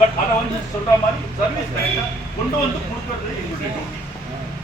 But அதை வந்து சொல்ற மாதிரி சர்வீஸ் கரெக்டா கொண்டு வந்து கொடுக்கறது எங்களுடைய டியூட்டி.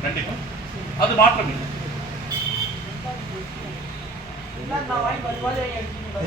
கண்டிப்பா அது மாற்றம் இல்லை.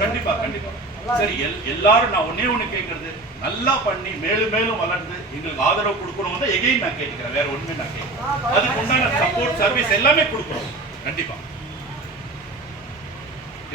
கண்டிப்பா கண்டிப்பா சரி. எல்லாரும் நான் ஒன்னே ஒண்ணு கேட்கறது, நல்லா பண்ணி மேலும் மேலும் வளர்ந்து எங்களுக்கு ஆதரவு கொடுக்கணும் தான் எகைன் நான் கேட்கிறேன். வேற ஒண்ணுமே நான் கேட்கிறேன். அதுக்கு உண்டான சப்போர்ட் சர்வீஸ் எல்லாமே கொடுக்குறோம். கண்டிப்பா.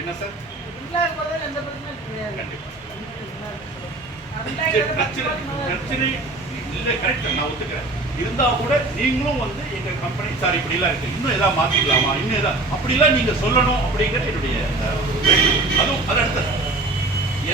என்ன சார்? கண்டிப்பா பிரச்சனை இல்லை. கரெக்ட், நான் ஒத்துக்கிறேன். இருந்தா கூட நீங்களும் வந்து எங்க கம்பெனி சார் இப்படி எல்லாம் இருக்கு, இன்னும் ஏதாவது மாத்திக்கலாமா, இன்னும் ஏதாவது அப்படிலாம் நீங்க சொல்லணும் அப்படிங்கிற என்னுடைய அதுவும் அது அடுத்தது.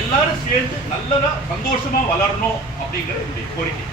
எல்லாரும் சேர்ந்து நல்லதா சந்தோஷமா வளரணும் அப்படிங்கிற என்னுடைய கோரிக்கை.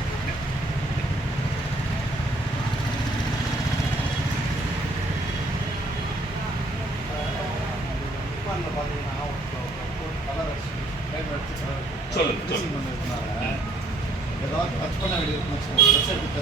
சொல்லுங்க சொல்லுங்க. ஏதாவது டச் பண்ண வேண்டியது